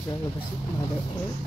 Lalabas si Mother Earth.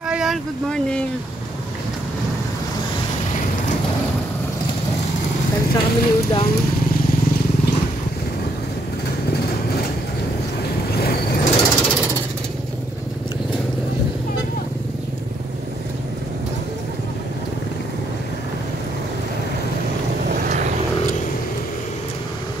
Ayan, good morning. Talsa kami ni Udang.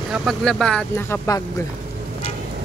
Nakapaglaba at nakapag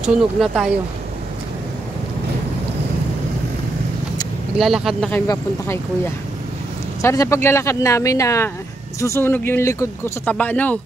sunog na tayo. Paglalakad na kami papunta kay Kuya. Sana sa paglalakad namin na susunog yung likod ko sa taba, no?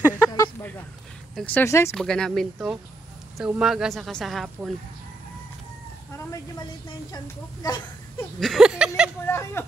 Exercise baga. Exercise baga namin to. Sa umaga saka sa hapon. Parang medyo maliit na yung tiyan ko. Feeling ko lang yun.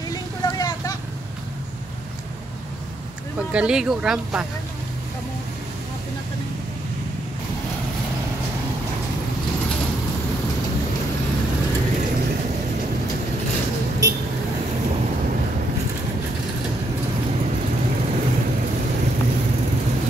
Feeling ko lang yata. Pagkaligo, rampa.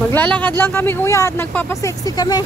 Maglalakad lang kami, Kuya, at nagpapasexy kami.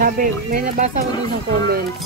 Sabi, may nabasa ko dun sa comments.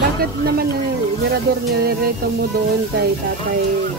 Bakit naman mirador nilirito mo doon kay Tatay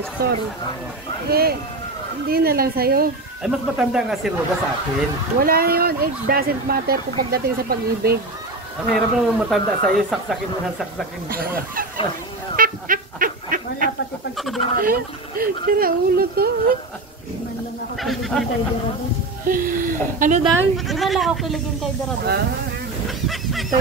Nestor? Eh, hindi na lang sa'yo. Ay, mas matanda nga si Roda sa akin. Wala yun. It doesn't matter kung pagdating sa pag-ibig. Ang hirap naman matanda sa'yo, saksakin mo na, saksakin mo na. Wala pati pagsiberado. Sira ulo to. Man lang ako kiligin kay Berado. Ano daw? Wala ako kiligin kay Berado.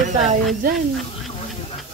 Tayo dyan.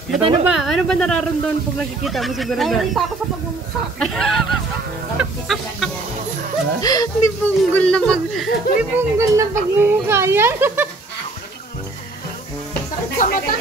Ba't ano ba? Ano ba nararamdaman pag nakikita mo si Berado? Ay, isa ako sa pagmumukha. Hindi punggol na pagmumukha yan. Sakit sa mata.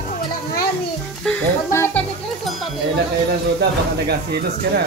Ako wala nga ni. Pag mga tabi kayo sa pati. Kailan Roda, baka nagasilos ka na.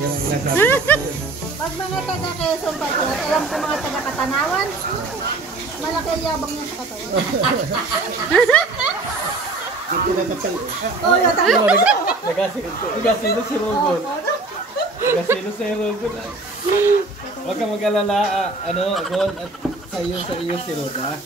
Yan ang nasabi. Pag mga taga kayo sa pati, alam ko mga taga Katanawan, malaki ang yabang niya sa katawan. Hindi na natal. Oh, yata. Nagasilos si Rogon. Nagasilos si Rogon. Huwag kang mag-alala, Gon, at sa iyo si Roda.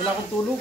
Wala akong tulog.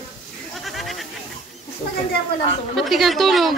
Maganda mo lang tulog. Ba't di kang tulog?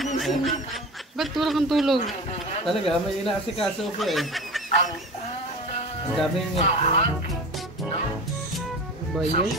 Ba't wala kang tulog? Talaga, may inaasikaso ko eh. Ang daming... Ba yun?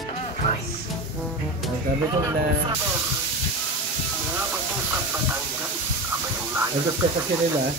Ang dami ko na... Ang gusto kasi nila,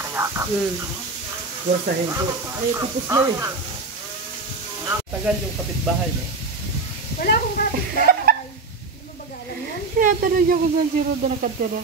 kursahin ko. Ay, tapos na eh. Tagal yung kapitbahay, no? Wala akong kapit-bahay. Hindi mo ba alam yan? Kaya tanong niya kung saan si Roda nakatira.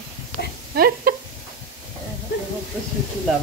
Ito lang,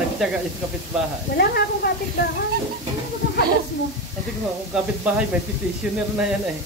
nagtyaga yung kapitbahay. Wala nga akong kapit-bahay. Ano ba kang halas mo? Kasi kung kapitbahay, may petitioner na yan eh.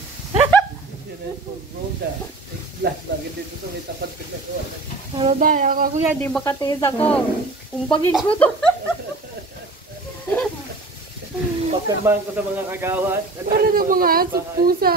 Petitioner po, Roda. Bakit dito sa may tapat ko na ko. Roda, ako Kuya, di makatiis ako. Umpagin ko to. Pagkalmahan ko sa mga kagawad. Para na mga aso pusa.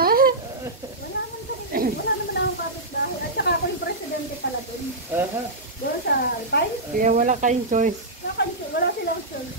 Wala naman akong kapit-bahay. At saka ako yung presidente pala doon. Aha. Doon sa Alpine. Kaya wala kayong choice. Wala silang choice.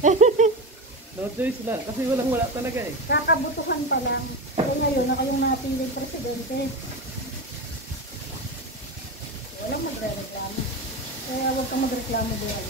No choice lang. Kasi wala talaga eh. Kakabutuhan pa lang. Pero ngayon, na kayong napiling presidente. Walang magre-reklamo. Kaya huwag kang magreklamo doon.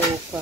Loka.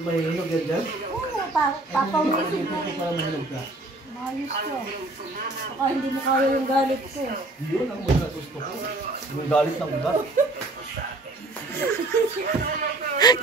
Mahinog yan dyan? Oo, papawisin mo. Bakit para mahinog ka? Maayos ko. Baka hindi mo kaya yung galit ko. Yun ang mga gusto ko. Yung galit ng iba.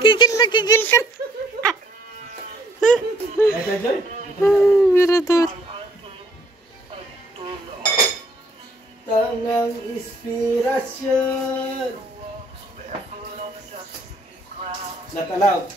Kikil na kikil ka. Ay, Joy? Mirador. Tangang inspirasyon. Not allowed.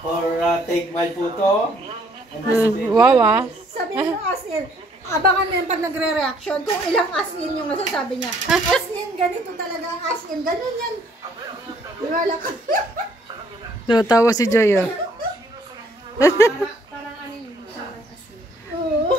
For take my photo. Wow ah. Sabi niya as in, abangan mo yung pag nagre-reaction kung ilang as in yung masasabi niya. As in, ganito talaga ang as in. Ganun yan. Di ba lang? Natawa si Joy ah. Parang ano yun, parang asin. Oo.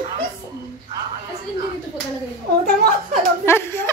Asin din ito po talaga yun. Oo, tama. Alam niyo yun.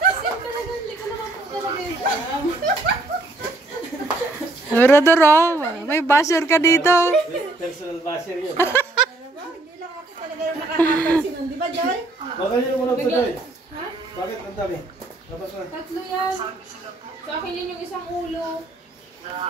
Asin talaga, hindi ko naman po talaga yun. Rador oh, may basher ka dito. Personal basher yun. Hindi lang ako talaga yung nakakapansin nun. Di ba, Joy? Bakit yun mo lang ito, Joy? Bakit ang dami? Dapat na. Tatlo yan. Sa akin yun yung isang ulo.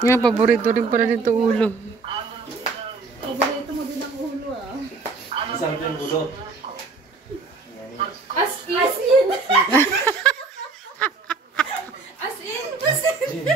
Nga, paborito rin pala nito ulo. Paborito mo din ang ulo, ah. Isang din ulo. As in. As in. As in.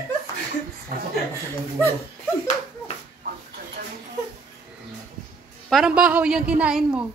Pasok na kasi ng ulo. Parang bahaw yung kinain mo.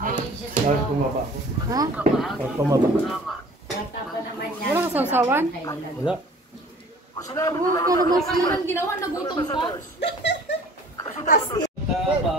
Bakit tumaba ako? Ha? Bakit tumaba? Wala ka sausawan? Wala. Baka naman ginawa, nagutom ka. Taba.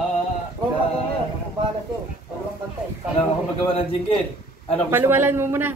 Alam ako magawa ng jingle. Ano gusto mo? Paluwalan mo muna.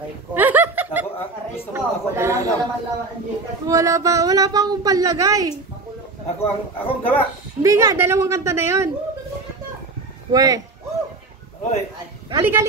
Ako, gusto mo ako alam. Wala pa akong panlagay. Ako ang gawa. Hindi nga, dalawang kanta na yon. We, Oy, halika.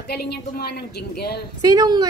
Magaling niya gumawa ng jingle. Sinong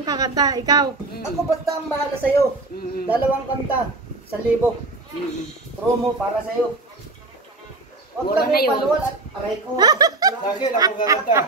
kakanta? Ikaw? Ako basta ang bahala sa'yo. Dalawang kanta, 1,000. Promo para sa'yo. Huwag Mura kang na yun. paluwal at aray ko. sa akin ako kakanta.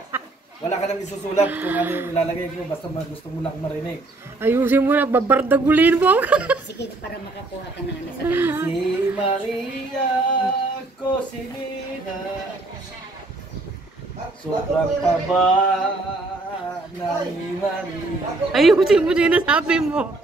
Wala ka nang isusulat kung ano yung ilalagay ko. Basta gusto mo lang marinig. Ayusin mo na, babardagulin mo. Sige, para makakuha ka ng ano sa kanya. Si Maria Cosinina, sobrang taba na ni Maria. Ayusin mo din nasabi mo.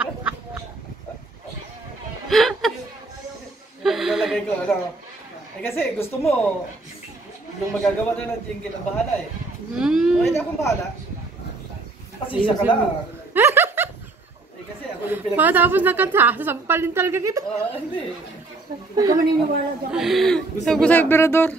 Yung ilalagay ko, ano? Kasi gusto mo, yung magagawa na ng jingle ang bahala eh. Hindi akong bahala. Kasi siya ka lang. Kasi ako yung pinag- Matapos na kanta, sasampalin talaga kita. Hindi. Hindi ka maniniwala dyan. Gusto Sabi ko sa Emperador.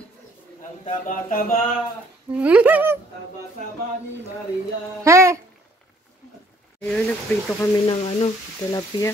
ang taba-taba. Taba-taba ni Maria. Hey! Ayun, nagprito kami ng tilapia.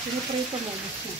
Piniprito mo, gusto.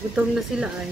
Gutom na sila ay.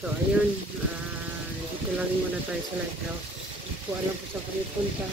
So, ayun. Dito lang muna tayo sa lighthouse. Kung alam ko sa kami punta.